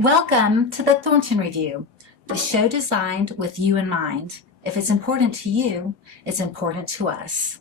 Welcome to the Thornton Review, the show designed with you in mind. If it's important to you, it's important to us.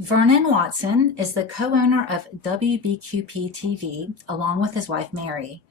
Vernon Watson is the co-owner of WBQP TV along with his wife Mary.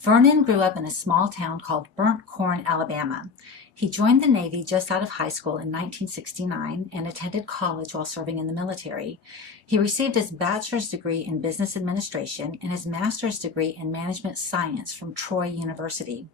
Vernon grew up in a small town called Burnt Corn, Alabama. He joined the Navy just out of high school in 1969 and attended college while serving in the military. He received his bachelor's degree in business administration and his master's degree in management science from Troy University.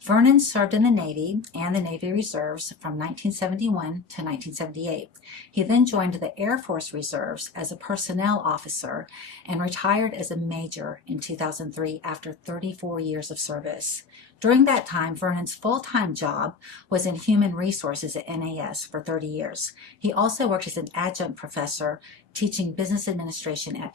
Vernon served in the Navy and the Navy Reserves from 1971 to 1978. He then joined the Air Force Reserves as a personnel officer and retired as a major in 2003 after 34 years of service. During that time, Vernon's full-time job was in human resources at NAS for 30 years. He also worked as an adjunct professor teaching business administration at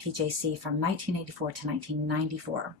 PJC from 1984 to 1994.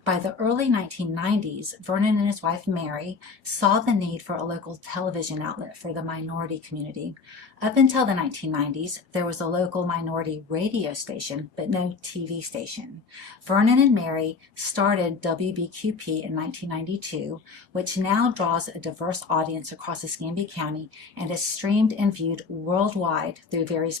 By the early 1990s, Vernon and his wife Mary saw the need for a local television outlet for the minority community. Up until the 1990s, there was a local minority radio station, but no TV station. Vernon and Mary started WBQP in 1992, which now draws a diverse audience across Escambia County and is streamed and viewed worldwide through various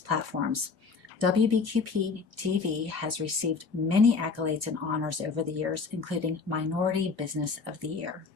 platforms. WBQP TV has received many accolades and honors over the years, including Minority Business of the Year.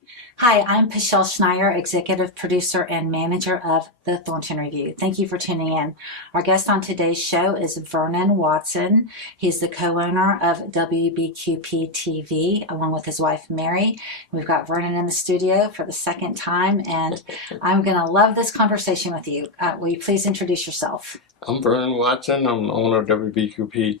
Hi, I'm Pichelle Schneier, executive producer and manager of the Thornton Review. Thank you for tuning in. Our guest on today's show is Vernon Watson. He's the co-owner of WBQP TV along with his wife Mary. We've got Vernon in the studio for the second time, and I'm going to love this conversation with you. Will you please introduce yourself? I'm Vernon Watson. I'm the owner of WBQP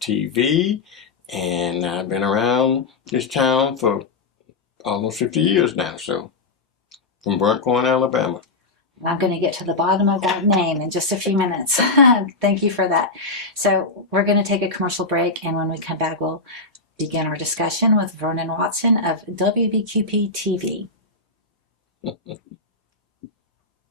TV, and I've been around this town for almost 50 years now, so from Burnt Corn, Alabama. I'm going to get to the bottom of that name in just a few minutes. Thank you for that. So we're going to take a commercial break, and when we come back, we'll begin our discussion with Vernon Watson of WBQP TV.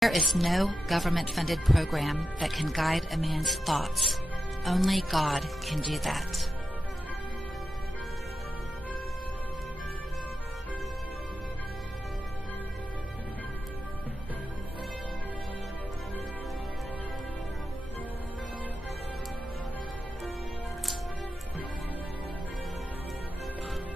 There is no government-funded program that can guide a man's thoughts. Only God can do that.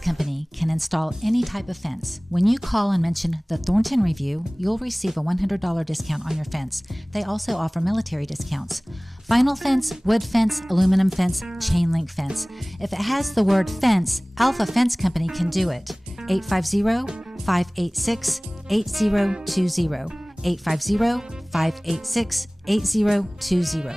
Company can install any type of fence. When you call and mention the Thornton Review, you'll receive a $100 discount on your fence. They also offer military discounts. Vinyl fence, wood fence, aluminum fence, chain link fence. If it has the word fence, Alpha Fence Company can do it. 850-586-8020. 850-586-8020.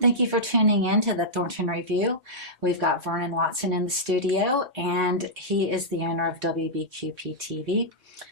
Thank you for tuning in to the Thornton Review. We've got Vernon Watson in the studio, and he is the owner of WBQP TV.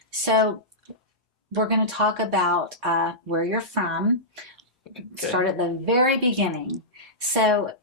So we're going to talk about where you're from. Okay. Start at the very beginning. So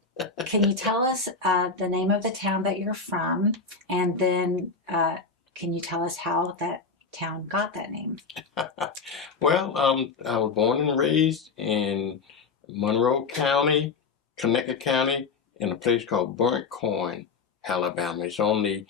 can you tell us the name of the town that you're from, and then can you tell us how that town got that name? Well, I was born and raised in Monroe County, Conecuh County, in a place called Burnt Corn, Alabama. It's on the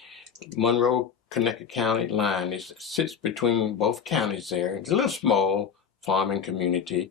Monroe-Conecuh County line. It sits between both counties there. It's a little small farming community.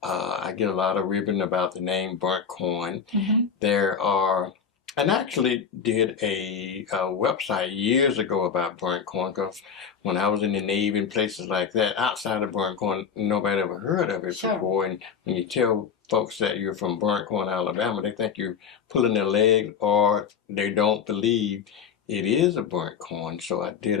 I get a lot of ribbon about the name Burnt Corn. Mm-hmm. There are And I actually did a website years ago about burnt corn because when I was in the Navy and places like that, outside of burnt corn, nobody ever heard of it Sure. before. And when you tell folks that you're from burnt corn, Alabama, they think you're pulling their leg or they don't believe it is a burnt corn. So I did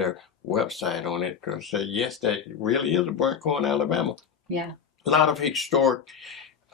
a website on it to say, yes, that really is a burnt corn, Alabama. Yeah. A lot of historic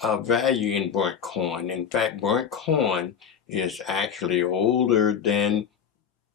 value in burnt corn. In fact, burnt corn is actually older than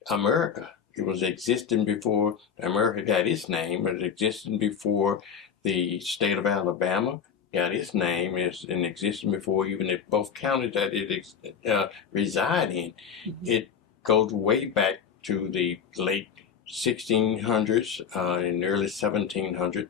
America. It was existing before America got its name. It was existing before the state of Alabama got its name. It's in existence before even the both counties that it reside in. Mm-hmm. It goes way back to the late 1600s and early 1700s.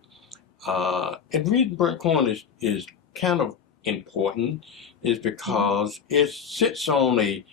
And the reason burnt corn is kind of important is because it sits on a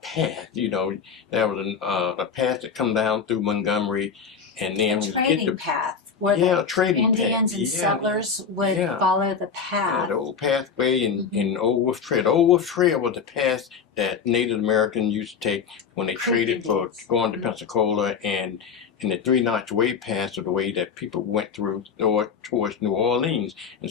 path. You know, there was a path that come down through Montgomery, and then A trading path where a the trading Indians path. and settlers would Yeah. follow the path. The old pathway in Old Wolf Trail. The Old Wolf Trail was the path that Native Americans used to take when they traded for Indians. going to Pensacola, and the Three Notch Way path was the way that people went through or towards New Orleans. And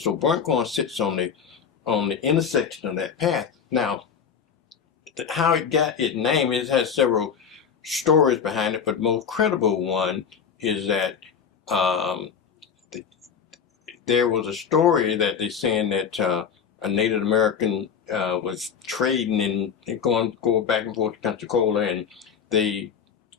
so burnt corn sits on the intersection of that path. Now, how it got its name, it has several stories behind it, but the most credible one is that there was a story that they're saying that a Native American was trading and going back and forth to Pensacola, and they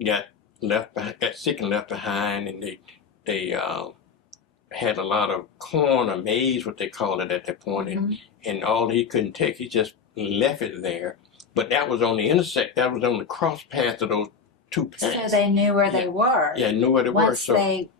got sick and left behind, and they had a lot of corn or maize, what they called it at that point, Mm-hmm. and all he couldn't take, he just left it there. But that was on the intersect, that was on the cross path of those two paths. So they knew where they were. Yeah, knew where they were.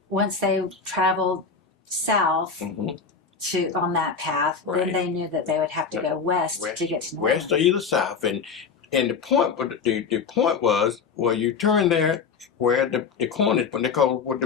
Once they traveled south Mhm. to on that path, Right. then they knew that they would have to go west to get to North. West or either south, and the point, the point was, well, you turn there where the corn is, but they call what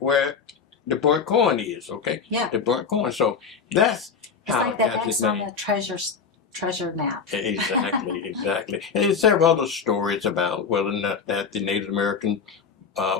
where the burnt corn is. Okay, Yeah. the burnt corn. So that's It's how like it the got its X on name. the treasure map. Exactly, exactly. And there's several other stories about whether or not that the Native American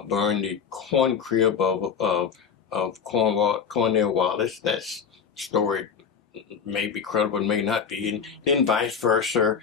burned the corn crib of Cornell Wallace. That story may be credible, may not be, and then vice versa.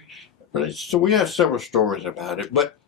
So we have several stories about it, but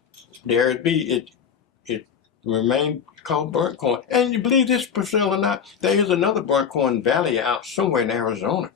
it remained called burnt corn. And you believe this, Priscilla, or not? There is another burnt corn valley out somewhere in Arizona.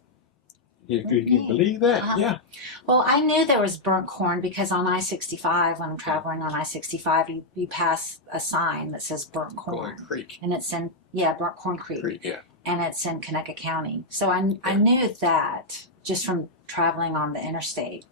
You believe that? Uh-huh. Yeah. Well, I knew there was burnt corn because on I-65, when I'm traveling on I-65, you pass a sign that says burnt corn. Corn Creek. And it's in, Burnt Corn Creek. Yeah. And it's in Conecuh County. So I knew that just from traveling on the interstate.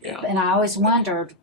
Yeah. And I always wondered,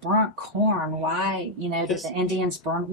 burnt corn, why, why did the Indians burn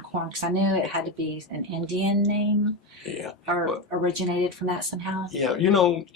corn? Because I knew it had to be an Indian name. Yeah. Or originated from that somehow. Yeah, and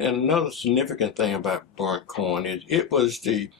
another significant thing about burnt corn is they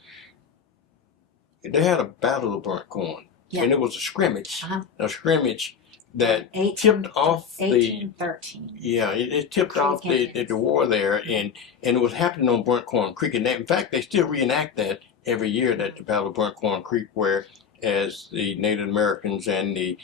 had a battle of burnt corn. Yeah. And it was a scrimmage. Uh-huh. A scrimmage that tipped off 1813. It tipped off the war there, and it was happening on Burnt Corn Creek. And in fact, they still reenact that every year, that the Battle of Burnt Corn Creek, where as the Native Americans and the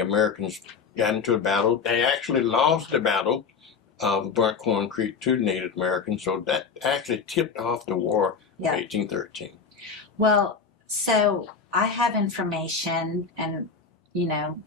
Americans got into a battle, they actually lost the battle of Burnt Corn Creek to the Native Americans. So that actually tipped off the war of 1813. Well, so I have information and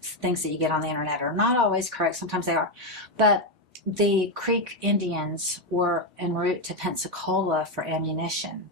things that you get on the internet are not always correct. Sometimes they are. But the Creek Indians were en route to Pensacola for ammunition.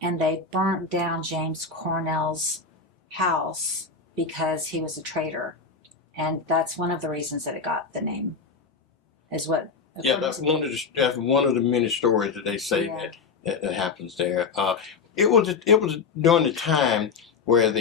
And they burnt down James Cornell's house because he was a traitor. And that's one of the reasons that it got the name. Is what? Yeah, that's one of the many stories that they say that happens there. It was during the time where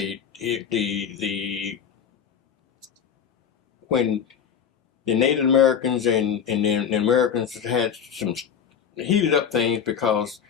when the Native Americans and the Americans had some heated up things because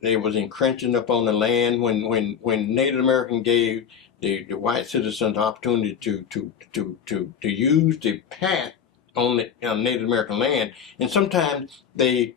they was encroaching up on the land. When Native American gave the white citizens the opportunity to use the path on the Native American land, and sometimes they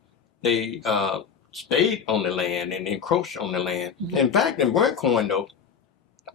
stayed on the land and encroached on the land. In fact, in Burnt Coin, though,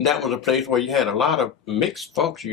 that was a place where you had a lot of mixed folks,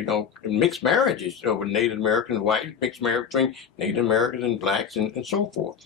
mixed marriages over Native Americans and whites, mixed marriage between Native Americans and blacks and so forth.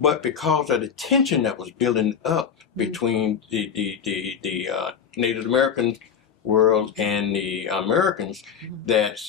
But because of the tension that was building up between the Native American world and the Americans, that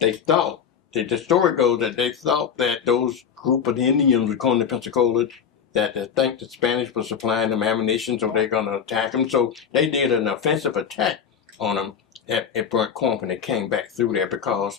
they thought, the story goes that they thought that those group of Indians were coming to Pensacola, that they think the Spanish was supplying them ammunition, so they're going to attack them. So they did an offensive attack on them at Burnt Coin when they came back through there, because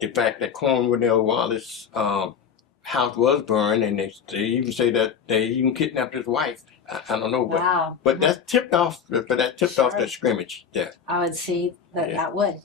the fact that Cornwell Wallace's house was burned, and they even say that they even kidnapped his wife. I don't know, but that tipped off. But that tipped off the scrimmage. Yeah, I would see that that would.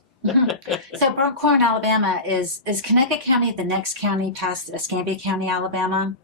So Burnt Coin, Alabama, is Conecuh County the next county past Escambia County, Alabama?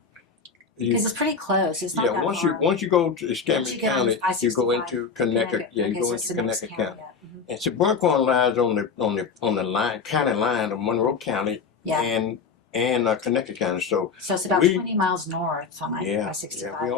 Because it's pretty close. It's not that far. Once you go to Escambia County, you go into Conecuh. Yeah, you go into Conecuh County. And so Burnt Coin lies on the line, county line of Monroe County and Conecuh County. So it's about 20 miles north on I-65. Yeah, we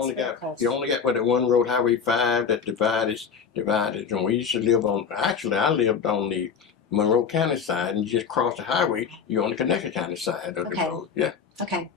only got the one road, Highway 5, that divided. And we used to live on. Actually, I lived on the Monroe County side, and you just cross the highway, you're on the Conecuh County side of the road. Yeah. Okay.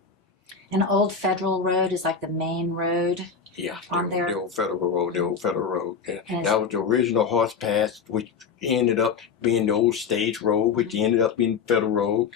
And Old Federal Road is like the main road. Yeah, the old Federal Road. Yeah. That was the original horse pass, which ended up being the old stage road, which ended up being Federal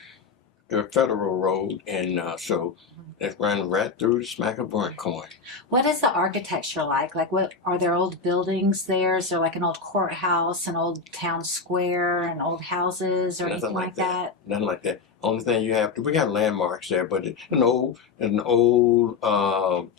Road, and so it ran right through the smack of Burnt Coin. What is the architecture like? Like, what are there old buildings there? Is there like an old courthouse, an old town square, and old houses, or anything like that? Nothing like that. Only thing we got landmarks there, but an old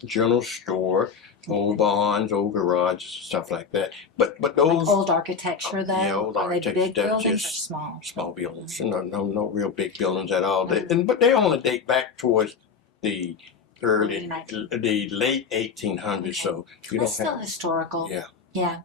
general store, old barns, old garages, stuff like that. But those like old architecture, though. Yeah, old architecture. Are they big buildings or just small? Small buildings. No real big buildings at all. But they only date back towards the late 1800s. Okay. So it's still historical. Yeah. Yeah.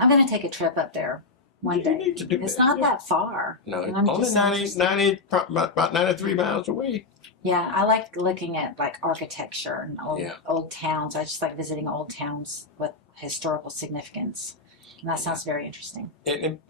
I'm going to take a trip up there one day. Need to do it's not that far. No, only about 93 miles away. Yeah, I like looking at like architecture and old towns. I just like visiting old towns with historical significance. And that sounds very interesting. And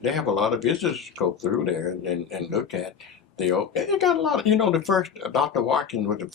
they have a lot of visitors go through there and look at. They got a lot of, the first, Dr. Watkins was the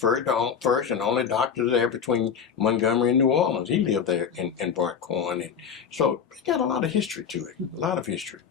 first and only doctor there between Montgomery and New Orleans. He lived there in Burnt Coin. And so it got a lot of history to it, a lot of history.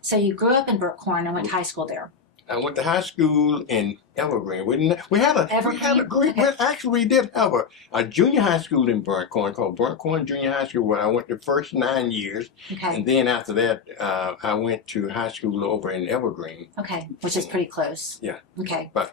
So you grew up in Burnt Coin and went to high school there? I went to high school in Evergreen. We had a great. Okay. Actually, we did have a junior high school in Burnt Coin called Burnt Coin Junior High School, where I went the first 9 years. Okay. And then after that, I went to high school over in Evergreen. Okay, which is pretty close. Yeah. Okay. About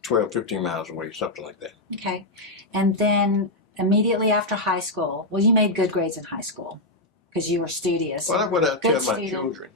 12, 15 miles away, something like that. Okay. And then immediately after high school, well, you made good grades in high school because you were studious. Well, that's what I tell my children.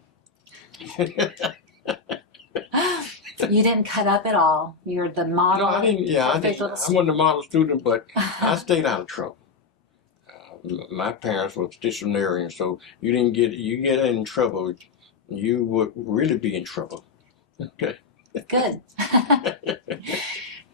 You didn't cut up at all. You're the model. No, I didn't. Yeah, I wasn't a model student, but I stayed out of trouble. My parents were disciplinarians, so you get in trouble, you would really be in trouble. Okay. Good.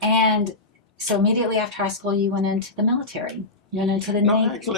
And so immediately after high school, you went into the military. You went into the Navy.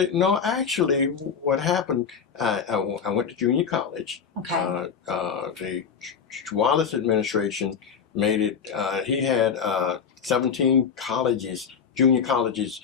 Actually, what happened? I went to junior college. Okay. The Wallace administration made it. He had 17 colleges, junior colleges,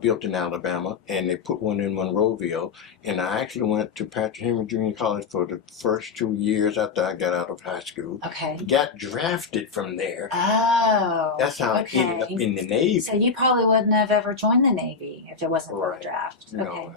built in Alabama, and they put one in Monroeville. And I actually went to Patrick Henry Junior College for the first 2 years after I got out of high school. Okay. Got drafted from there. Oh. That's how I ended up in the Navy. So you probably wouldn't have ever joined the Navy if it wasn't for the draft. No,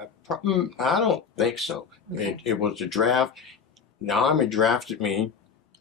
I don't think so. Okay. It was the draft. The Army drafted me,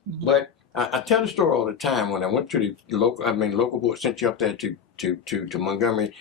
but I tell the story all the time. When I went to the local board sent you up there to Montgomery.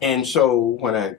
And so when I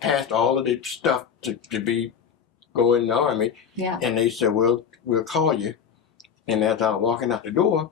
passed all of the stuff to go in the Army, and they said, "Well, we'll call you." And as I was walking out the door,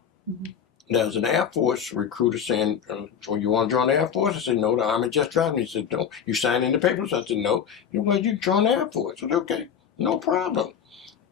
there was an Air Force recruiter saying, "So you want to join the Air Force?" I said, "No, the Army just drafted me." He said, "No, you signed in the papers?" I said, "No." He said, "Well, you join the Air Force." I said, "Okay, no problem."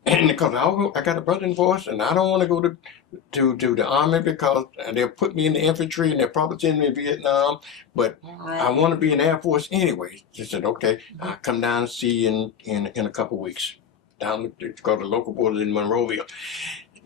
And because I got a brother in force, and I don't want to go to the army because they'll put me in the infantry and they'll probably send me to Vietnam. But I want to be in the Air Force anyway. She said, okay, I'll come down and see you in a couple of weeks. Down to go to the local border in Monroeville.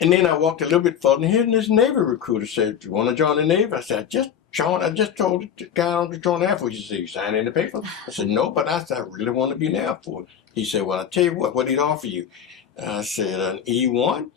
And then I walked a little bit further, and here this Navy recruiter said, "Do you want to join the Navy?" I said, I just told the guy I want to join the Air Force." He said, "You signed in the paper?" I said, "No, but I said, I really want to be in the Air Force." He said, "Well, I tell you what did he offer you?" I said, "An E1.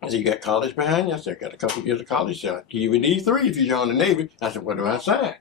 I said, "You got college behind you?" I said, "I got a couple of years of college." He said, "I'll give you an E3 if you join the Navy." I said, "What do I sign?"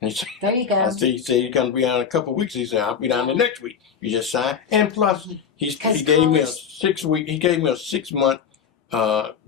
And he said, There you go. I said, "He said, you're going to be down in a couple of weeks." He said, "I'll be down the next week. You just sign." And plus, he gave me a 6 week, he gave me a 6 month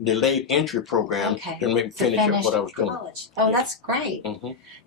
delayed entry program to make me finish up what I was doing. College. Oh, yeah. That's great.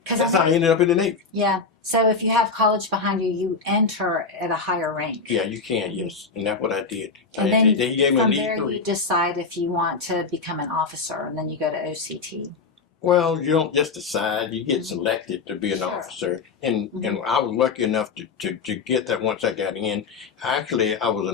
That's how I ended up in the Navy. Yeah. So if you have college behind you, you enter at a higher rank. Yeah, you can. Yes, and that's what I did. And then he gave me from an there, E3. you decide if you want to become an officer, and then you go to OCT. Well, you don't just decide; you get selected to be an officer. And I was lucky enough to get that once I got in. Actually, I was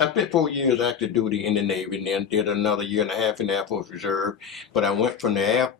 I spent 4 years active duty in the Navy, and then did another year and a half in the Air Force Reserve. But I went from the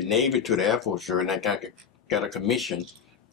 Navy to the Air Force Reserve, and I got a commission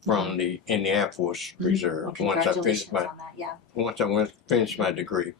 from in the Air Force Reserve once I finished finished my degree.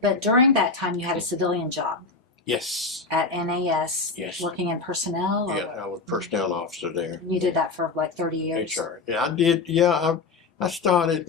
But during that time, you had a civilian job. Yes. At NAS. Yes. Working in personnel. Yeah, I was personnel officer there. You did that for like 30 years. HR. Yeah, I did. Yeah, I started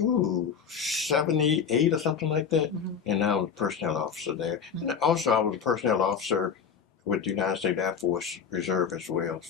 78 or something like that, and I was a personnel officer there. And also, I was a personnel officer with the United States Air Force Reserve as well.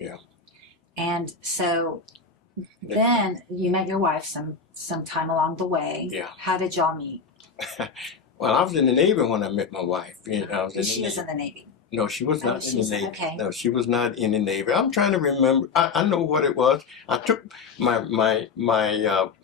Yeah. And so then you met your wife some time along the way. Yeah. How did y'all meet? Well, I was in the Navy when I met my wife. She was in the Navy. No, she was not in the Navy. Okay. No, she was not in the Navy. I'm trying to remember. I know what it was. I took my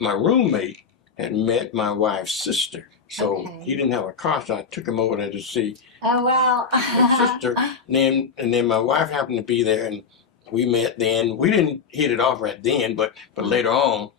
roommate had met my wife's sister, so he didn't have a car, so I took him over there to see. Oh well. My sister, and then my wife happened to be there, and we met. Then we didn't hit it off right then, but later on,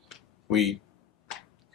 we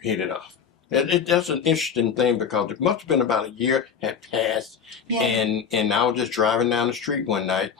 hit it off. That's an interesting thing because it must have been about a year had passed, and I was just driving down the street one night.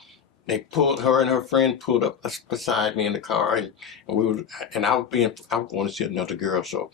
Her and her friend pulled up beside me in the car, and I was going to see another girl. So,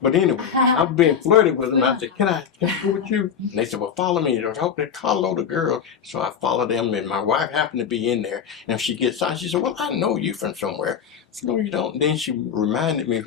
but anyway, I was being flirted with them. I said, "Can I go with you?" And they said, "Well, follow me." They hope they call a load of girls. So I followed them, and my wife happened to be in there. And she gets out, she said, "Well, I know you from somewhere." I said, "No, you don't." And then she reminded me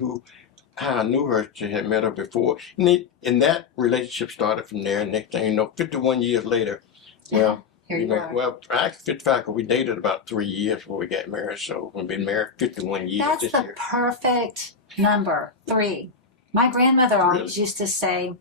how I knew her. She had met her before. And that relationship started from there. And next thing you know, 51 years later, well, actually 55, because we dated about 3 years before we got married. So we've been married 51 years That's this the year. perfect number, 3. My grandmother always used to say,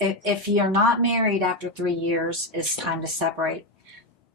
if you're not married after 3 years, it's time to separate.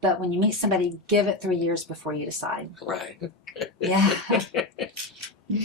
But when you meet somebody, give it 3 years before you decide. Right. Yeah.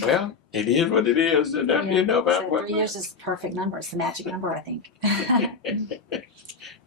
Well, it is what it is. And you know about so 3 years is the perfect number. It's the magic number, I think.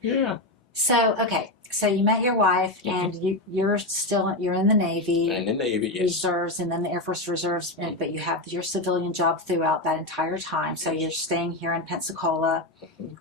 Yeah. So, okay. So you met your wife, and you're in the Navy. In the Navy, yes. Reserves, and then the Air Force Reserves, but you have your civilian job throughout that entire time. So you're staying here in Pensacola,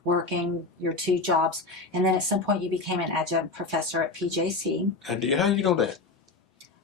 working your 2 jobs, and then at some point you became an adjunct professor at PJC. I did. How you know that?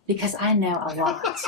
Because I know a lot.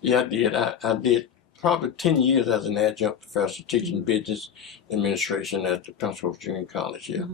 Yeah, I did. I did probably 10 years as an adjunct professor teaching business administration at the Pensacola Junior College. Yeah.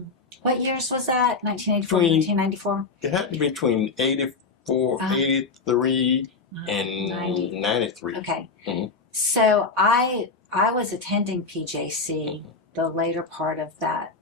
What years was that? 1984, 1994? It had to be between 84, 83, and 93. Okay. So I was attending PJC the later part of that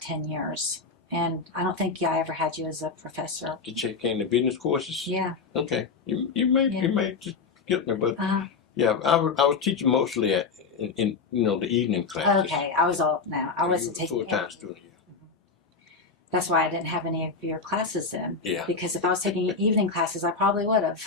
10 years. And I don't think I ever had you as a professor. Did you take in the business courses? Yeah. Okay. You may just get me, but yeah, I was teaching mostly in the evening classes. Okay, I wasn't taking full-time student. That's why I didn't have any of your classes then. Yeah. Because if I was taking evening classes, I probably would have.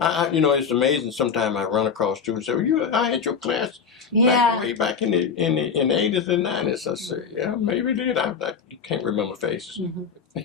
It's amazing. Sometimes I run across students say, "Well, I had your class way back in the 80s and 90s." I say, "Yeah, maybe did. I can't remember faces."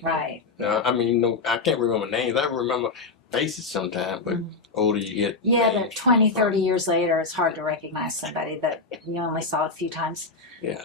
Right. I can't remember names. I remember faces sometimes, but older you get. Yeah, but 20, 30 years later, it's hard to recognize somebody that you only saw a few times. Yeah.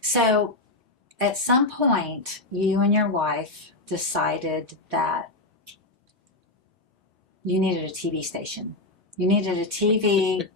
So at some point, you and your wife decided that you needed a TV station. You needed a TV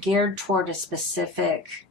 geared toward a specific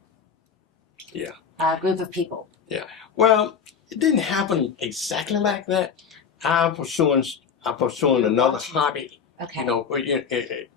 group of people. Yeah. Well, it didn't happen exactly like that. I'm pursuing another hobby. Okay.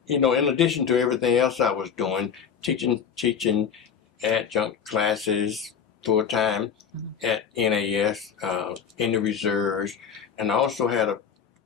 In addition to everything else I was doing, teaching adjunct classes full time at NAS, in the reserves, and I also had a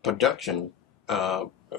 production,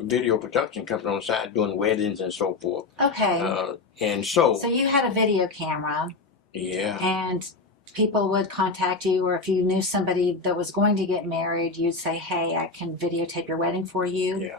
video production company on the side doing weddings and so forth. Okay. And so you had a video camera. Yeah. And people would contact you, or if you knew somebody that was going to get married, you'd say, hey, I can videotape your wedding for you. Yeah.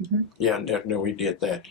Mm-hmm. Yeah, no, we did that.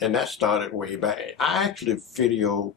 And that started way back. I actually videoed,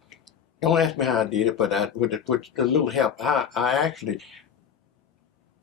don't ask me how I did it, but with a little help, I actually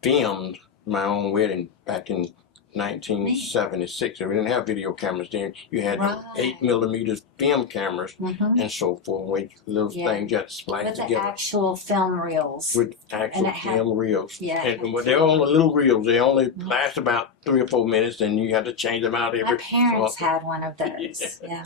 filmed my own wedding back in 1976. We didn't have video cameras then. You had 8mm film cameras and so forth. With little things you had to splice with together. The actual film reels. With actual film reels. Yeah. And they're only little reels. They only last about 3 or 4 minutes, and you have to change them out every. My parents had one of those. Yeah.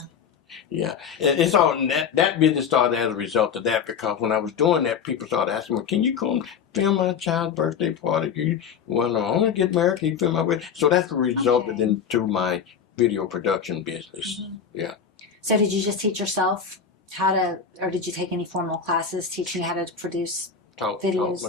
Yeah, it's all that business started as a result of that, because when I was doing that, people started asking me, "Can you come film my child's birthday party?" Well, no, I'm gonna get married. Can you film my wedding? So that's resulted into my video production business. Mm-hmm. Yeah. So did you just teach yourself how to, or did you take any formal classes teaching how to produce videos?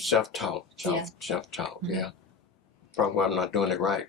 Self-taught. Self-taught. Mm-hmm. Yeah. Probably why I'm not doing it right.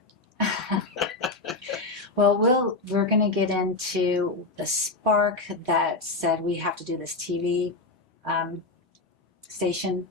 Well, we're going to get into the spark that said we have to do this TV station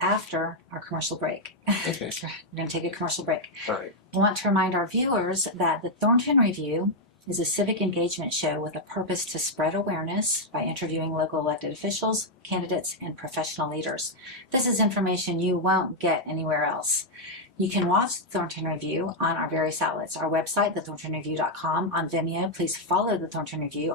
after our commercial break. Okay. We're going to take a commercial break. All right. I want to remind our viewers that the Thornton Review is a civic engagement show with a purpose to spread awareness by interviewing local elected officials, candidates, and professional leaders. This is information you won't get anywhere else. You can watch the Thornton Review on our various outlets. Our website, thethorntonreview.com. On Vimeo, please follow the Thornton Review.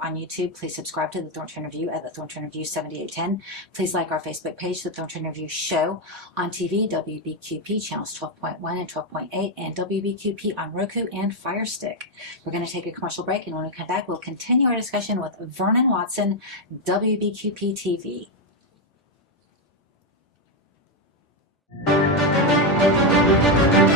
On YouTube, please subscribe to the Thornton Review at the Thornton Review 7810. Please like our Facebook page, the Thornton Review Show. On TV, WBQP channels 12.1 and 12.8, and WBQP on Roku and Fire Stick. We're going to take a commercial break, and when we come back, we'll continue our discussion with Vernon Watson, WBQP TV.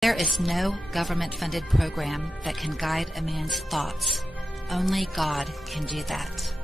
There is no government-funded program that can guide a man's thoughts. Only God can do that.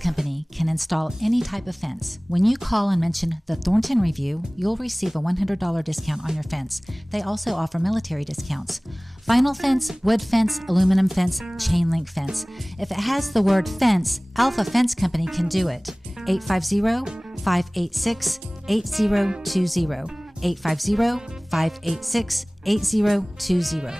Company can install any type of fence. When you call and mention the Thornton Review, you'll receive a $100 discount on your fence. They also offer military discounts. Vinyl fence, wood fence, aluminum fence, chain link fence. If it has the word fence, Alpha Fence Company can do it. 850-586-8020. 850-586-8020.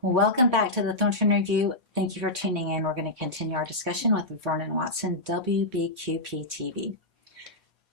Welcome back to the Thornton Review. Thank you for tuning in. We're going to continue our discussion with Vernon Watson, WBQP TV.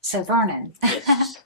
So Vernon, yes.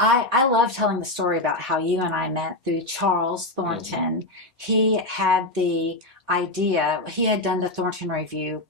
I love telling the story about how you and I met through Charles Thornton. Mm-hmm. He had the idea, he had done the Thornton Review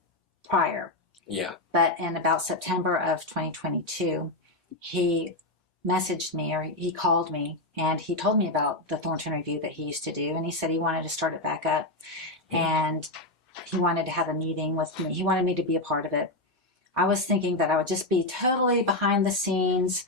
prior. Yeah. But in about September of 2022, he messaged me, or he called me, and he told me about the Thornton Review that he used to do, and he said he wanted to start it back up, and he wanted to have a meeting with me. He wanted me to be a part of it. I was thinking that I would just be totally behind the scenes,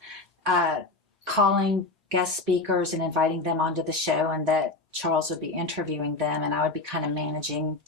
calling guest speakers and inviting them onto the show, and that Charles would be interviewing them, and I would be kind of managing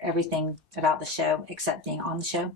everything about the show except being on the show.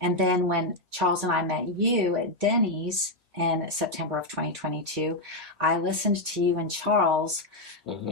And then when Charles and I met you at Denny's, in September of 2022. I listened to you and Charles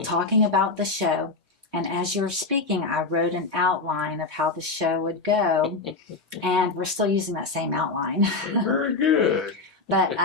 talking about the show. And as you were speaking, I wrote an outline of how the show would go. And we're still using that same outline. Very good. But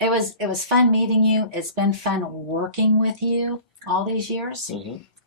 it was fun meeting you. It's been fun working with you all these years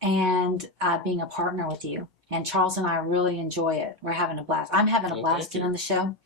and being a partner with you. And Charles and I really enjoy it. We're having a blast. I'm having a blast doing the show,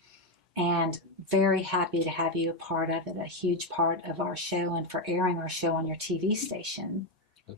and very happy to have you a part of it, a huge part of our show, and for airing our show on your TV station.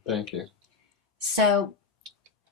Thank you. So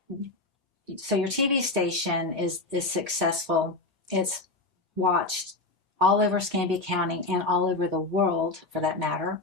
your TV station is successful. It's watched all over Escambia County and all over the world, for that matter,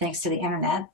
thanks to the internet.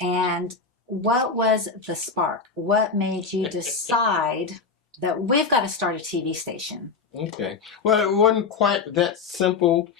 And what was the spark? What made you decide that we've got to start a TV station? Okay. Well, it wasn't quite that simple.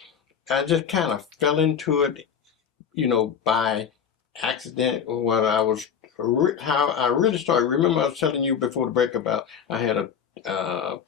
I just kind of fell into it, by accident. When I was, how I really started. Remember, I was telling you before the break about I had a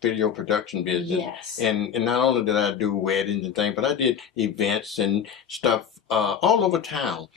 video production business. Yes. And not only did I do weddings and things, but I did events and stuff all over town.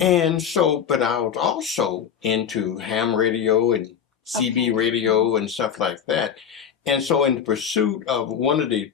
And so, but I was also into ham radio and CB radio and stuff like that. And so in the pursuit of one of the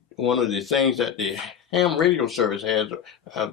things that the ham radio service has,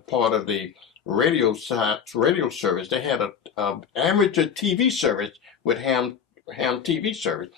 part of the radio service, they had a amateur TV service with ham TV service.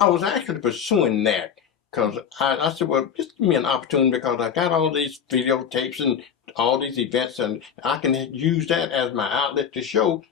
I was actually pursuing that because I said, well, just give me an opportunity because I got all these videotapes and all these events, and I can use that as my outlet to show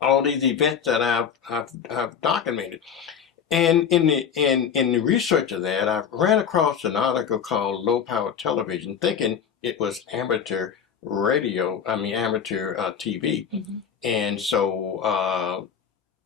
all these events that I've documented. And in the research of that, I ran across an article called Low Power Television, thinking it was amateur TV. And so,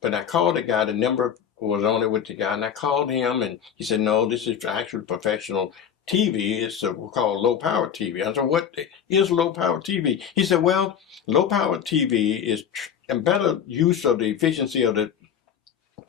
but I called the guy, the number was on it with the guy, and I called him, and he said, no, this is actually professional TV. It's called low power TV. I said, what is low power TV? He said, well, low power TV is a better use of the efficiency of the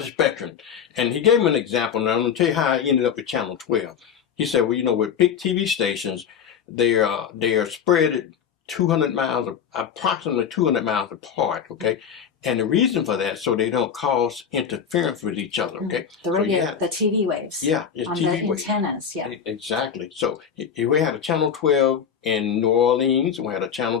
spectrum. And he gave me an example, and I'm going to tell you how I ended up with Channel 12. He said, well, with big TV stations, they are spread at 200 miles, approximately 200 miles apart, okay? And the reason for that, so they don't cause interference with each other, okay? The radio, the TV waves. Yeah, it's on TV the waves. Antennas, yeah. Exactly. So we had a Channel 12 in New Orleans. We had a Channel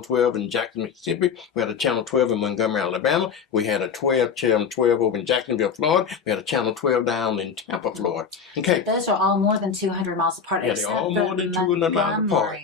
12 in Jackson, Mississippi. We had a Channel 12 in Montgomery, Alabama. We had a Channel 12 over in Jacksonville, Florida. We had a Channel 12 down in Tampa, Florida. Okay. So those are all more than 200 miles apart. Yeah, they're all more than 200 miles apart.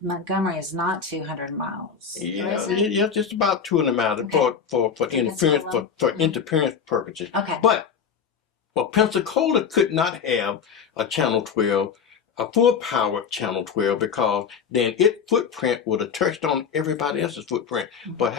Montgomery is not 200 miles. Yeah, just about 200 miles apart for interference purposes. Okay. But Pensacola could not have a Channel 12, a full power Channel 12, because then its footprint would have touched on everybody else's footprint. But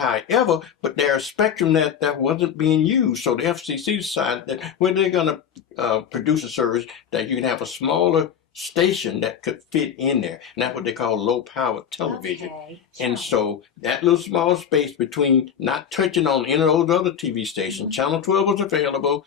there's spectrum that wasn't being used. So the FCC decided that when they're going to produce a service, that you can have a smaller station that could fit in there. And that's what they call low power television. Okay. And so that little small space between not touching on any of those other TV stations, Channel 12 was available.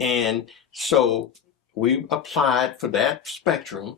And so we applied for that spectrum.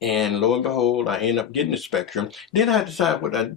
And lo and behold, I ended up getting the spectrum. Then I decided what I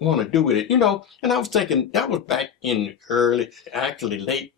want to do with it, and I was thinking that was back in late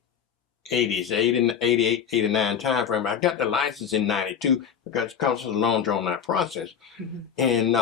80s, 88, 89 time frame. I got the license in 92 because it was a long drawn out process. And,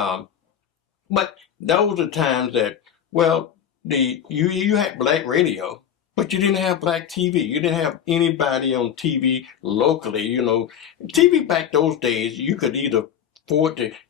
but those are times that, well, you had black radio, but you didn't have black TV. You didn't have anybody on TV locally, TV back those days, you could either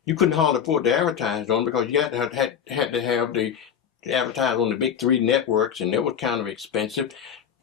you couldn't hardly afford to advertise on because you had to have the advertise on the big three networks, and it was kind of expensive.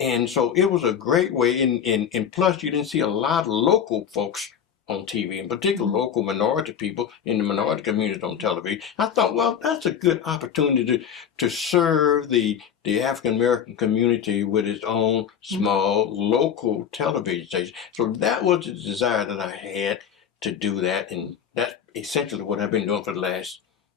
And so it was a great way, and plus you didn't see a lot of local folks on TV, in particular local minority people in the minority community on television. I thought, well, that's a good opportunity to serve the African American community with its own small local television station. So that was the desire that I had to do that, and that's essentially what I've been doing for the last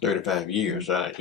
35 years. I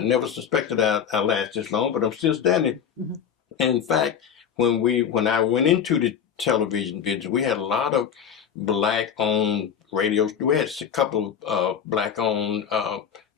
never suspected I'd last this long, but I'm still standing. And in fact, when I went into the television business, we had a lot of black-owned radios. We had a couple of black-owned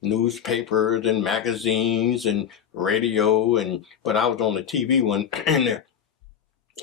newspapers and magazines and radio, but I was on the TV one in there.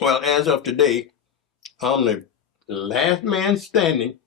Well, as of today, I'm the last man standing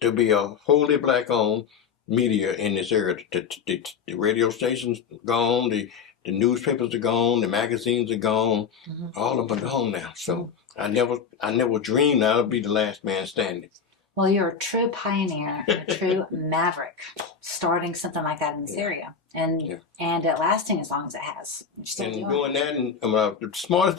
to be a wholly black-owned media in this area. The radio stations gone, the newspapers are gone, the magazines are gone, all of them are gone now. So I never dreamed I would be the last man standing. Well, you're a true pioneer, a true maverick, starting something like that in this area, and it lasting as long as it has. And doing that, and the smartest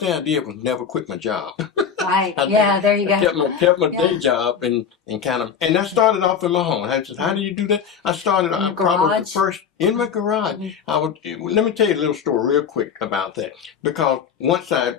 thing I did was never quit my job. Right. Yeah. There you go. Kept my day job and I started off in my home. I said, how do you do that? I started probably first in my garage. Let me tell you a little story real quick about that, because once I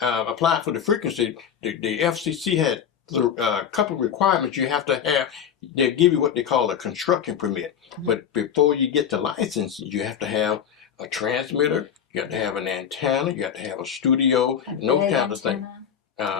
applied for the frequency, the FCC had a couple of requirements you have to have. They give you what they call a construction permit, but before you get the license, you have to have a transmitter, you have to have an antenna, you have to have a studio, and those kind of things.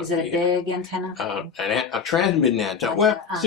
Is it a big antenna? A transmitting antenna. Well, that's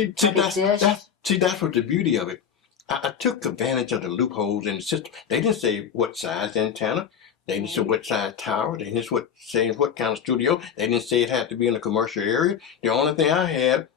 what the beauty of it. I took advantage of the loopholes in the system. They didn't say what size antenna. They didn't say what size tower. They didn't say what kind of studio. They didn't say it had to be in a commercial area. The only thing I had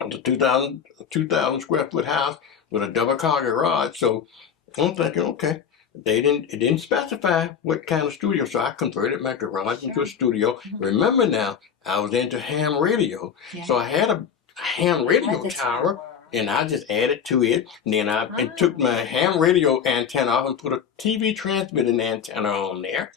was a 2,000 square foot house with a double car garage. So I'm thinking, okay. It didn't specify what kind of studio, so I converted my garage into a studio. Remember now, I was into ham radio, so I had a ham radio tower, and I just added to it. And then I took my ham radio antenna off and put a TV transmitting antenna on there.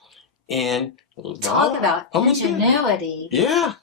And talk about ingenuity. Yeah.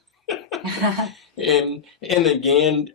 and again,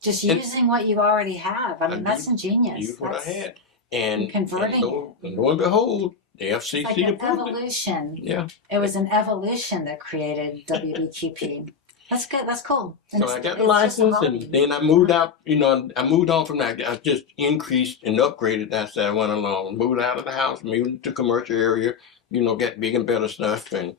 just using what you already have. I mean, that's ingenious. Use what I had. And converting lo and behold, the FCC like an evolution. Yeah, it was an evolution that created WBQP. That's good. That's cool. So I got the license, and then I moved out. I moved on from that. I just increased and upgraded as I went along. Moved out of the house, moved to commercial area. Got big and better stuff, and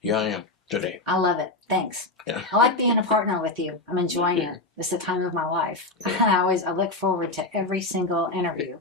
here I am today. I love it. Thanks. Yeah. I like being a partner with you. I'm enjoying it. It's the time of my life. I look forward to every single interview.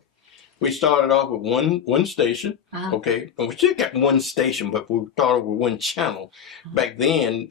We started off with one station, okay? And we still got one station, but we started with one channel. Back then,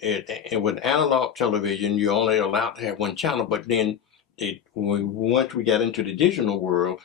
with analog television, you're only allowed to have one channel, but then once we got into the digital world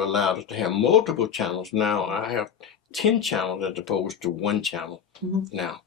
allowed us to have multiple channels. Now I have 10 channels as opposed to one channel now.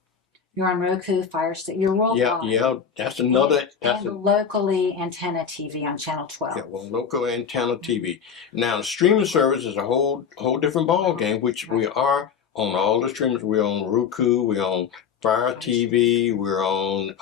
You're on Roku, Fire Stick. You're worldwide. Yeah, that's another. And locally antenna TV on Channel 12. Yeah, well, local antenna TV. Now, the streaming service is a whole different ball game, which we are on all the streamers. We're on Roku, we're on Fire TV, we're on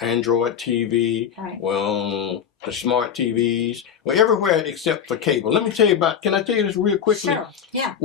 Android TV, we're on the smart TVs. We're everywhere except for cable. Let me tell you can I tell you this real quickly? Sure, yeah.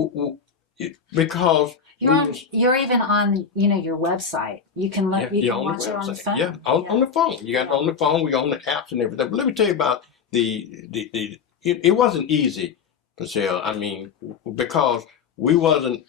Because you're even on your website. You can watch it on the phone. Yeah, on the phone. You got it on the phone. We on the apps and everything. But let me tell you about it wasn't easy, Priscilla. I mean, because we wasn't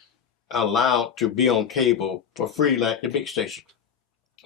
allowed to be on cable for free like the big station.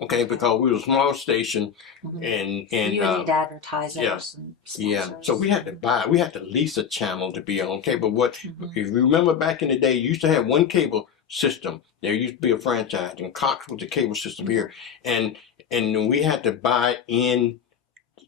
Okay, because we were a small station, and you need advertisers. Yeah. So we had to lease a channel to be on cable. If you remember back in the day, you used to have one cable system. There used to be a franchise, and Cox was the cable system here, and we had to buy in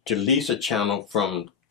to lease a channel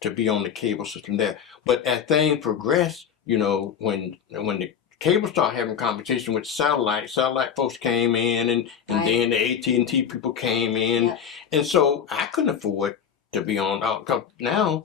to be on the cable system there. But as things progressed, when the cable started having competition with satellite folks came in, and then the AT&T people came in, and so I couldn't afford to be on, because now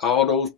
all those,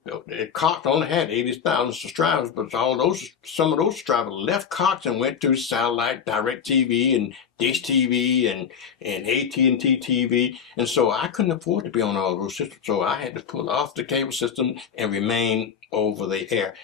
Cox only had 80,000 subscribers, but some of those subscribers left Cox and went to satellite, DirecTV, and Dish TV, and AT&T TV, and so I couldn't afford to be on all those systems, so I had to pull off the cable system and remain over the air.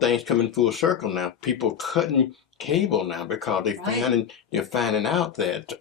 Things come in full circle now. People cutting cable now because they're finding out that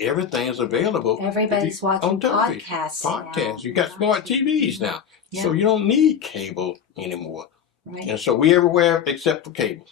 everything is available. Everybody's watching podcasts now. You got smart TVs now, so you don't need cable anymore. Right. And so we everywhere except for cable.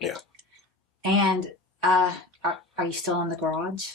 Yeah. And are you still in the garage?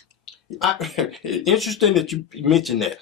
Interesting that you mentioned that.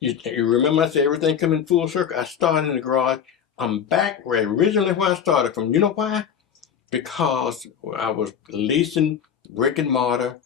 You remember I said everything coming full circle? I started in the garage. I'm back where I started from. You know why? Because I was leasing brick and mortar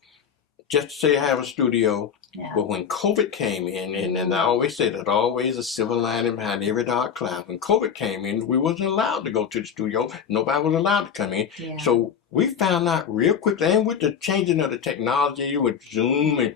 just to say I have a studio. Yeah. But when COVID came in, and I always say that always a silver lining behind every dark cloud. When COVID came in, we wasn't allowed to go to the studio. Nobody was allowed to come in. Yeah. So we found out real quickly, and with the changing of the technology, with Zoom, and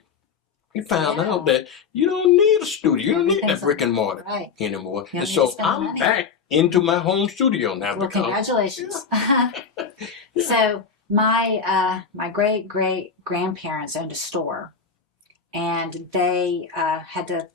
we found out that you don't need a studio. You don't need that brick and mortar anymore. And so I'm back into my home studio now. Well, congratulations. Yeah. So my great grandparents owned a store, and they had to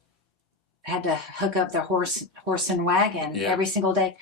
hook up their horse and wagon every single day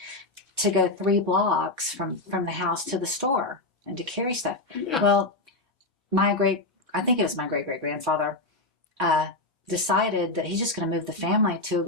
to go 3 blocks from the house to the store and to carry stuff. Yeah. Well, I think it was my great grandfather decided that he's just going to move the family to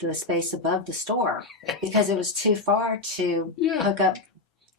the space above the store because it was too far to hook up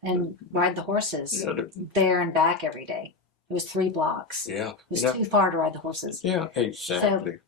and ride the horses there and back every day. It was 3 blocks. Yeah. It was too far to ride the horses. Yeah, exactly.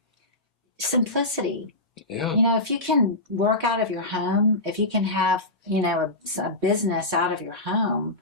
So, simplicity. Yeah. You know, if you can work out of your home, if you can have, a business out of your home,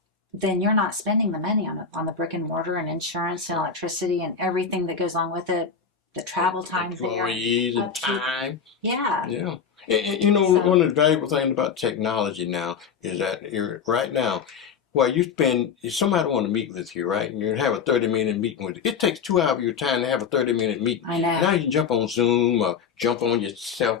then you're not spending the money on the brick and mortar and insurance and electricity and everything that goes on with it, the travel time there. Employees and time. Yeah. Yeah. And one of the valuable things about technology now is that right now, if somebody want to meet with you, right, and you have a 30-minute meeting with you, it takes 2 hours of your time to have a 30-minute meeting. I know. Now you can jump on Zoom or jump on your cell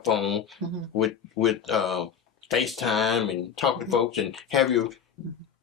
phone with FaceTime and talk to folks and have your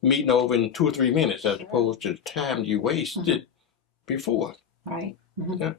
meeting over in 2 or 3 minutes as opposed to the time you wasted before. Right. Yeah.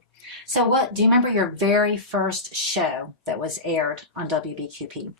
So do you remember your very first show that was aired on WBQP?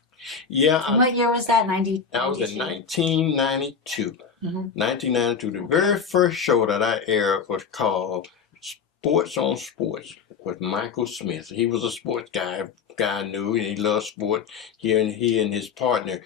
Yeah. What year was that? That was in 1992. 1992. The very first show that I aired was called Sports on Sports with Michael Smith. He was a sports guy I knew, and he loved sports. He and his partner,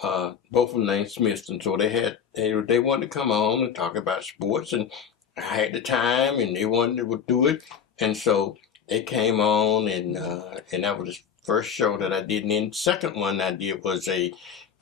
both of them named Smith, and so they wanted to come on and talk about sports, and I had the time, and they wanted to do it, and so they came on, and that was the first show that I did. And then the second one I did was a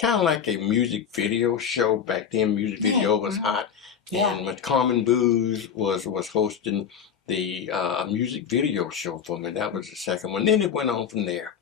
kind of like a music video show. Back then, music video was hot, and with Carmen Booz was hosting the music video show for me. That was the second one. Then it went on from there.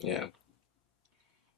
Yeah.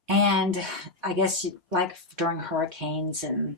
And I guess like during hurricanes, and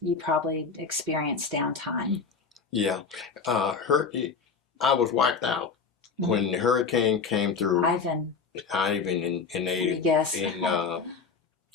you probably experienced downtime. Yeah. I was wiped out when the hurricane came through. Ivan in 80. Yes.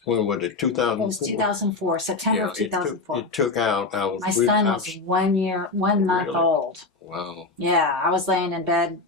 When was it? 2004? It was 2004, September of 2004. It took out. My son was 1 month old. Wow. Yeah, I was laying in bed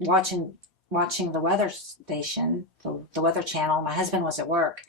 watching the weather station, the Weather Channel. My husband was at work,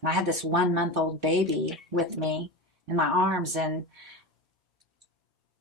and I had this 1 month old baby with me in my arms, and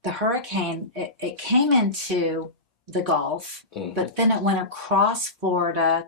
the hurricane, it came into the Gulf, but then it went across Florida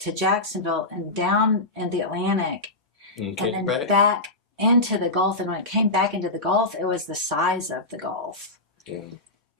to Jacksonville and down in the Atlantic, and then back into the Gulf. And when it came back into the Gulf, it was the size of the Gulf. Yeah.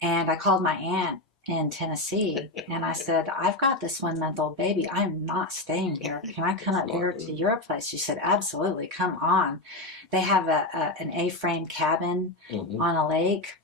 And I called my aunt in Tennessee, and I said, I've got this 1 month old baby. I am not staying here. Can I come up there to your place? She said, absolutely, come on. They have an A-frame cabin on a lake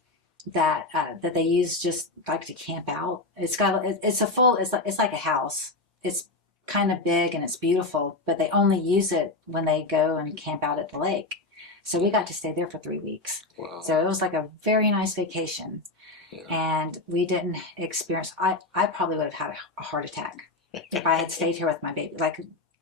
that they use just like to camp out. It's like a house. It's kind of big and it's beautiful, but they only use it when they go and camp out at the lake. So we got to stay there for 3 weeks. Wow. So it was like a very nice vacation. Yeah. And we didn't experience, I probably would have had a heart attack if I had stayed here with my baby.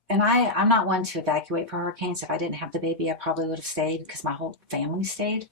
And I'm not one to evacuate for hurricanes. If I didn't have the baby, I probably would have stayed because my whole family stayed.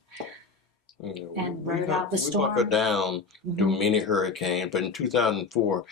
And rode out the storm. We buckled down through many hurricanes, but in 2004,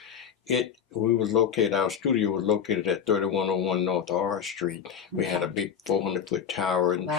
our studio was located at 3101 North R Street. We had a big 400-foot tower, and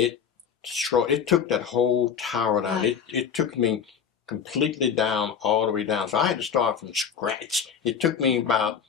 it took that whole tower down. It took me completely down, all the way down. So I had to start from scratch. It took me about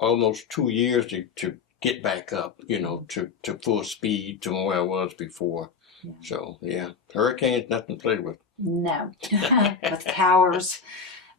almost 2 years to get back up, to full speed to where I was before. Yeah. So yeah, hurricanes nothing to play with. No, with towers,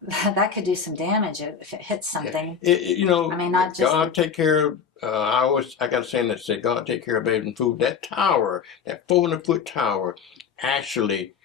that could do some damage if it hits something. You know, I mean, not just God take care of. I got a saying that said, "God take care of babies and food." That tower, that 400-foot tower, actually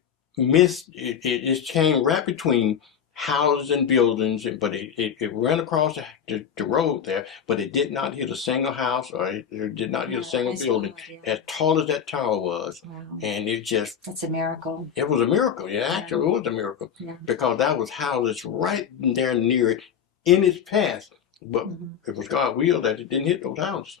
missed. It came right between houses and buildings, but it ran across the road there, but it did not hit a single house, or it did not hit a single building. As tall as that tower was, and it just. It's a miracle. It was a miracle. Yeah, actually, it was a miracle because that was houses right there near it in its path. But it was God's will that it didn't hit those houses.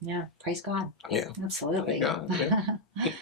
Yeah, praise God. Yeah, absolutely. Thank God. Yeah.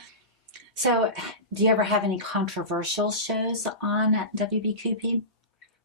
So, do you ever have any controversial shows on WBQP?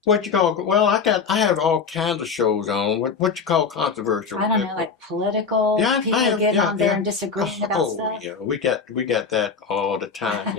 What you call? Well, I have all kinds of shows on. What you call controversial? I don't know, like political. Yeah, people get on there and disagreeing about stuff. Yeah, we got that all the time.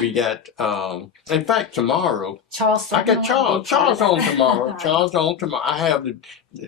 We got in fact tomorrow. Charles. I got Charles on tomorrow. Charles on tomorrow. I have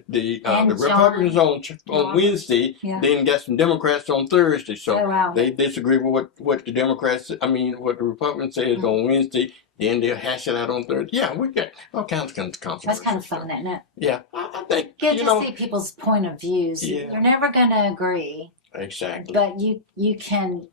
the Republicans on Wednesday. Yeah. Then got some Democrats on Thursday. So they They disagree with what the Democrats. I mean, what the Republicans say is on Wednesday. Then they'll hash it out on Thursday. Yeah, we got all kinds of controversy. That's kind of fun, isn't it? Yeah, I think Good to see people's point of views. Yeah. You're never going to agree. Exactly. But you can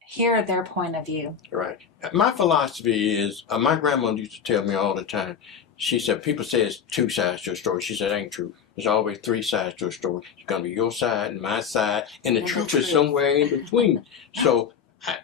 hear their point of view. Right. My philosophy is, my grandmother used to tell me all the time. She said, people say it's two sides to a story. She said, it ain't true. There's always three sides to a story. It's going to be your side and my side, and the truth is somewhere in between. So.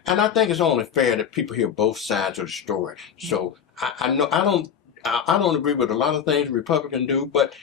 And I think it's only fair that people hear both sides of the story. So I know I don't agree with a lot of things Republicans do, but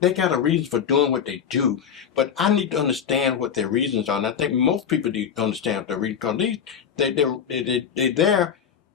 they got a reason for doing what they do. But I need to understand what their reasons are. And I think most people do understand what their reasons are.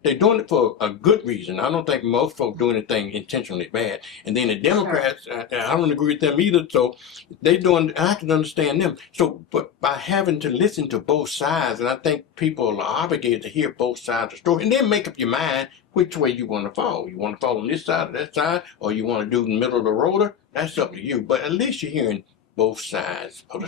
They're doing it for a good reason. I don't think most folks do anything intentionally bad. And then the Democrats, I don't agree with them either. So I can understand them. So, but by having to listen to both sides, and I think people are obligated to hear both sides of the story, and then make up your mind which way you want to fall. You want to fall on this side or that side, or you want to do the middle of the road. That's up to you. But at least you're hearing both sides of the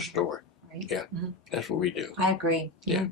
story. Right. Yeah, that's what we do. I agree. Yeah.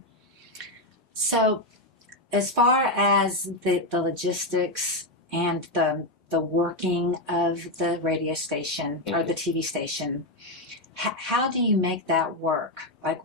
So, as far as the logistics and the working of the radio station or the TV station, how do you make that work? Like,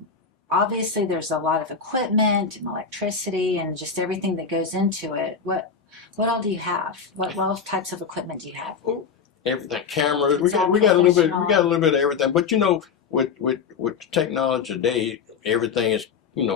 obviously there's a lot of equipment and electricity and just everything that goes into it. What all do you have? What types of equipment do you have? Everything, cameras. We got a little bit. We got a little bit of everything. But you know, with technology today, everything is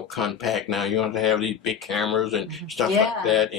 compact now. You don't have to have these big cameras and stuff like that,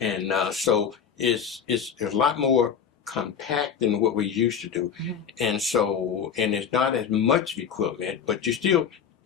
and so it's a lot more compact than what we used to do, and it's not as much equipment, but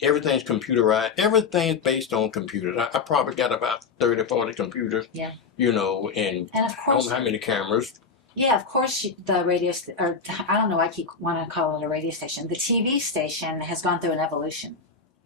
everything's computerized. Everything's based on computers. I probably got about 30 or 40 computers. Yeah. And of course, I don't know how many cameras. Yeah, of course, the radio, or I don't know, I keep wanting to call it a radio station. The TV station has gone through an evolution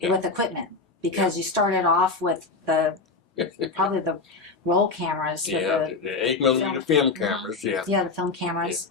with equipment. Because you started off with probably the roll cameras. The 8mm film cameras. Yeah, the film cameras.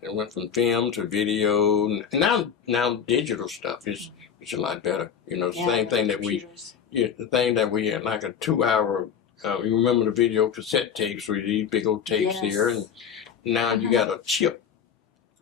Yeah. It went from film to video. Now digital stuff is a lot better. The same thing that we had like a 2-hour. You remember the video cassette tapes with these big old tapes here, and now you got a chip.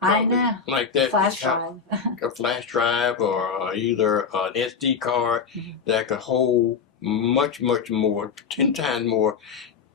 I know. Like that. Flash drive. A flash drive or either an SD card that could hold much more, 10 times more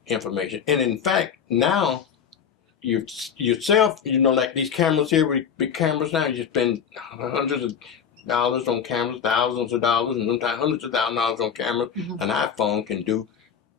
information. And in fact, now yourself, like these cameras here, big cameras now, you spend hundreds of dollars on cameras, thousands of dollars, and sometimes hundreds of thousands of dollars on cameras. An iPhone can do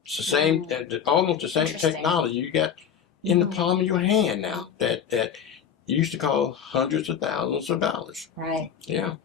the same, almost the same technology you got in the palm of your hand now. That used to cost hundreds of thousands of dollars. Right. Yeah.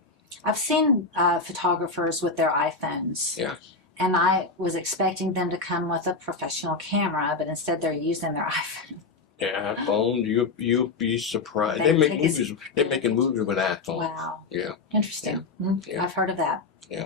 I've seen photographers with their iPhones. Yeah. And I was expecting them to come with a professional camera, but instead they're using their iPhone. Yeah, iPhone, you'll be surprised. They're making movies with iPhone. Wow. Yeah. Interesting. Yeah. I've heard of that. Yeah.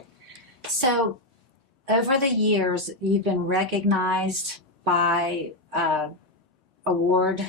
So, over the years, you've been recognized by award.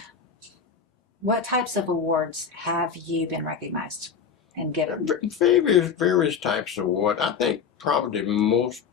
What types of awards have you been recognized and given? Various types of awards. I think probably the most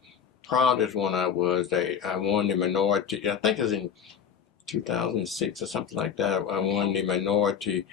proudest one I was that I won the minority. I think it was in 2006 or something like that. I won the minority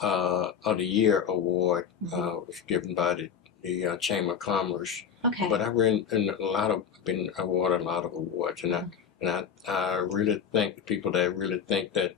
of the year award. It was given by the Chamber of Commerce. Okay. But I've been awarded a lot of awards, and I really thank the people that really think that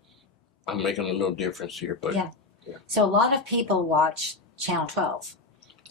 I'm making a little difference here. But yeah. So a lot of people watch Channel 12.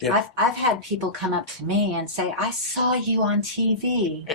Yeah. I've had people come up to me and say, I saw you on TV.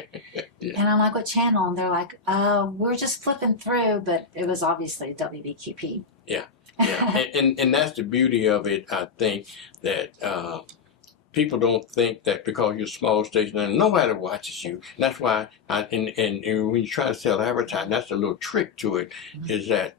Yeah. And I'm like, what channel? And they're like, we're just flipping through, but it was obviously WBQP. Yeah. Yeah. and that's the beauty of it, I think, that people don't think that because you're a small station and nobody watches you. And that's why and when you try to sell advertising, that's a little trick to it, is that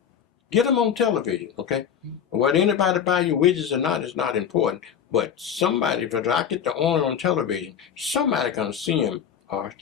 get them on television, okay? Whether anybody buy your widgets or not is not important. But somebody, if I get the owner on television, somebody gonna see him or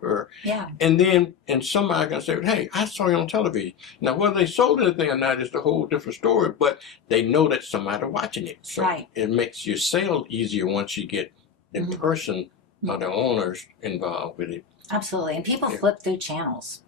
her. Yeah. And somebody gonna say, hey, I saw you on television. Now whether they sold anything or not is a whole different story, but they know that somebody watching it. So it makes your sale easier once you get the person or the owners involved with it. Absolutely. And people flip through channels.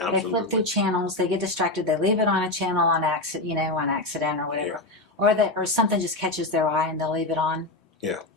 Absolutely. They flip through channels, they get distracted, they leave it on a channel on accident, on accident or whatever. Or something just catches their eye and they'll leave it on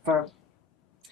for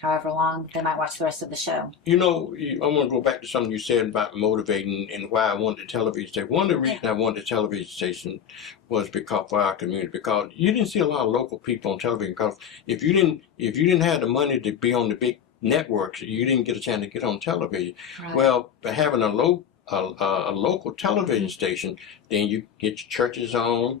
however long. They might watch the rest of the show. I want to go back to something you said about motivating and why I wanted a television station. One of the reasons I wanted a television station was because for our community, because you didn't see a lot of local people on television. Because if you didn't have the money to be on the big networks, you didn't get a chance to get on television. Right. Well, by having a local television station, then you get your churches on.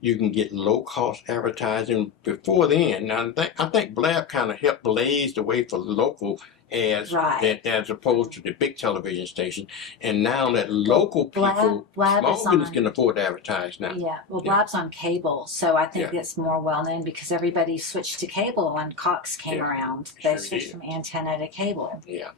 You can get low-cost advertising before then. Now, I think Blab kind of helped blaze the way for local ads as opposed to the big television station. And now that local people, small business can afford to advertise now. Yeah, well, Blab's on cable, so I think it's more well-known because everybody switched to cable when Cox came around. They switched from antenna to cable. Yeah.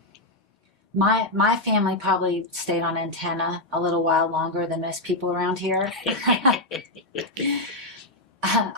My family probably stayed on antenna a little while longer than most people around here.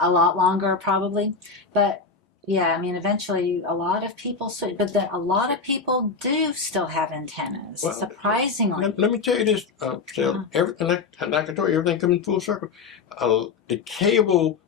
A lot longer, probably. But, yeah, I mean, eventually a lot of people switch. But a lot of people do still have antennas, surprisingly. Let me tell you this, Sarah. Like I told you, everything coming full circle. The cable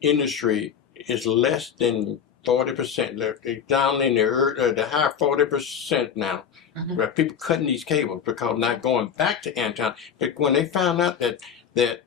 industry is less than 40%. They're down in the high 40% now. Where people cutting these cables because not going back to antenna. But when they found out that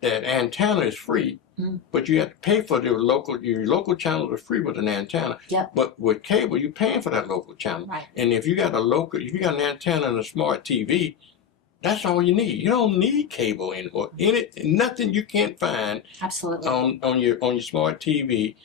antenna is free, but you have to pay for your local channels are free with an antenna. Yep. But with cable, you're paying for that local channel. Right. And if you got an antenna and a smart TV, that's all you need. You don't need cable anymore. Nothing you can't find. Absolutely. on your smart TV.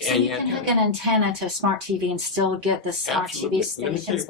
So you can hook an antenna to a smart TV and still get the smart TV stations.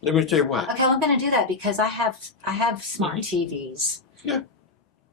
Let me tell you why. Okay, well, I'm going to do that because I have smart TVs. Yeah.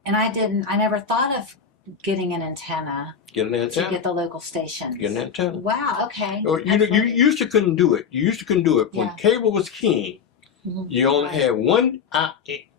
And I never thought of getting an antenna. Get an antenna. To get the local stations. Get an antenna. Wow, okay. You used to couldn't do it. You used to couldn't do it. When cable was king, you only had one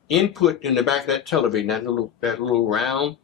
input in the back of that television, that little round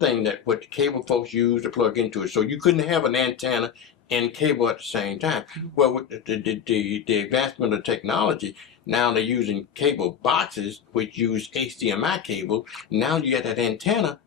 thing that what the cable folks use to plug into it. So you couldn't have an antenna and cable at the same time. Well, with the advancement of technology, now they're using cable boxes which use HDMI cable. Now you get that antenna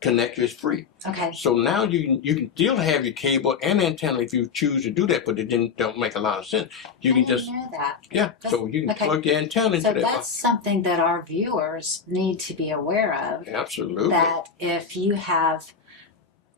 connector is free. Okay. So now you can still have your cable and antenna if you choose to do that, but it don't make a lot of sense. You can just know that. Yeah. So you can plug your antenna into that. So that's something that our viewers need to be aware of. Absolutely. That if you have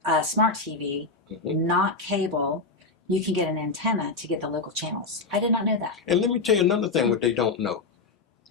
a smart TV, not cable, you can get an antenna to get the local channels. I did not know that. And let me tell you another thing what they don't know.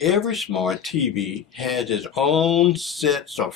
Every smart TV has its own sets of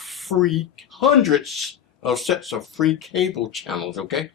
hundreds of sets of free cable channels, okay?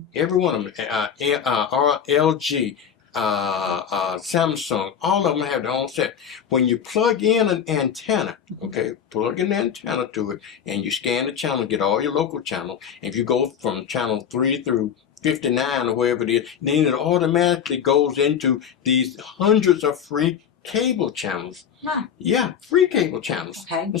Every one of them, LG, Samsung, all of them have their own set. When you plug in an antenna, okay, plug in the antenna to it, and you scan the channel, get all your local channels. If you go from channel 3 through 59 or wherever it is, then it automatically goes into these hundreds of free cable channels. Huh. Yeah, free cable channels. Okay. And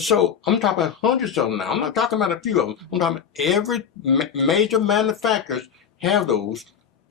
so I'm talking about hundreds of them now. I'm not talking about a few of them. I'm talking about every major manufacturers have those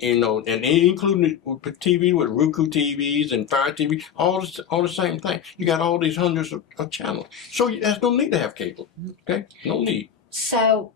you know, and including with TV, with Roku TVs and Fire TV, all the same thing. You got all these hundreds of channels. So there's no need to have cable. Okay, no need. So,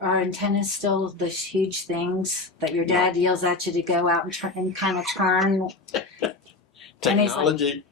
are antennas still those huge things that your dad yells at you to go out and kind of turn? Technology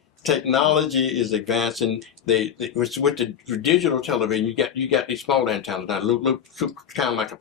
is advancing. With the digital television, you got these small antennas now. Look kind of like a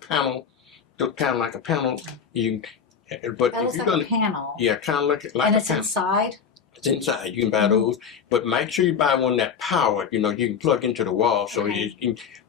panel. You can, but that if looks you're like gonna, a panel. yeah, kind of like And a panel. it's inside. It's inside. You can buy those, but make sure you buy one that powered. You know, you can plug into the wall. So,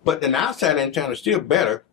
but an outside antenna is still better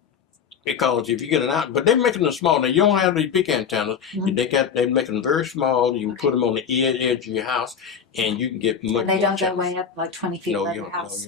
because if you get an out, but they're making them small. Now you don't have these big antennas. They're making them very small. You can put them on the edge of your house, and you can get much. And they don't go way up like 20 feet above your house.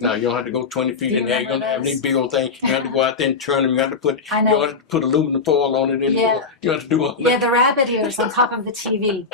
No, you don't have to go 20 feet in there. You don't have any big old thing. You have to go out there and turn them. You have to put. You don't have to put aluminum foil on it anymore. You have to do all that. Yeah, the rabbit ears on top of the TV.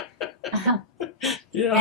Yeah.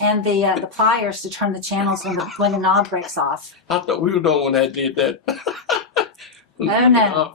And the pliers to turn the channels when the knob breaks off. I thought we were the one that did that. Oh no!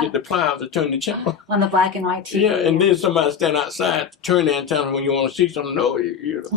Get the pliers to turn the channel on the black and white TV. Yeah, and then somebody stand outside to turn the antenna when you want to see something. No,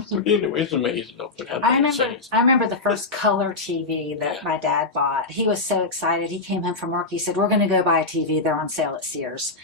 But anyway, it's amazing. I remember the first color TV that my dad bought. He was so excited. He came home from work. He said, "We're going to go buy a TV. They're on sale at Sears."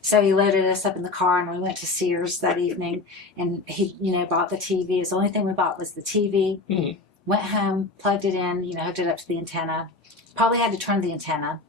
So he loaded us up in the car, and we went to Sears that evening. And he, bought the TV. It was the only thing we bought was the TV. Mm-hmm. Went home, plugged it in, hooked it up to the antenna. Probably had to turn the antenna.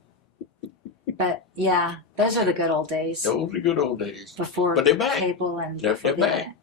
But yeah, those are the good old days. Those are good old days. Before but they're back. Cable and they're back.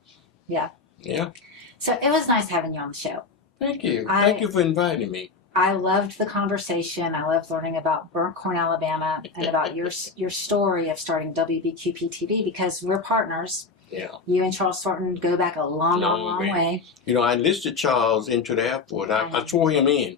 Yeah. Yeah. So it was nice having you on the show. Thank you. Thank you for inviting me. I loved the conversation. I loved learning about Burnt Corn, Alabama, and about your story of starting WBQP TV because we're partners. Yeah. You and Charles Thornton go back a long way. I enlisted Charles into the Air Force. I swore him in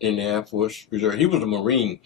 the Air Force Reserve. He was a Marine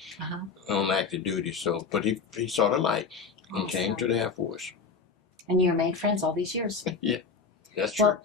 on active duty, but he saw the light and came to the Air Force. And you made friends all these years. Yeah, that's true. Well,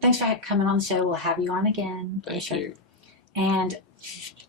thanks for coming on the show. We'll have you on again. Thank you. And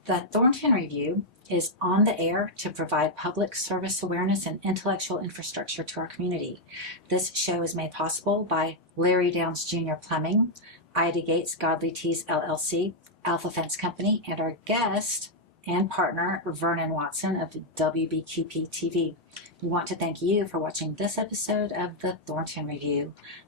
the Thornton Review is on the air to provide public service awareness and intellectual infrastructure to our community. This show is made possible by Larry Downs Jr. Plumbing, Ida Gates Godly Teas LLC, Alpha Fence Company, and our guest and partner, Vernon Watson of WBQP TV. We want to thank you for watching this episode of the Thornton Review.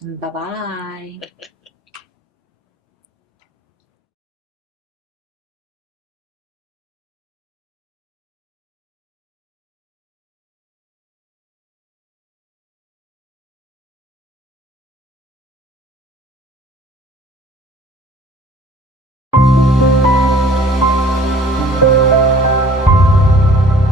Bye-bye.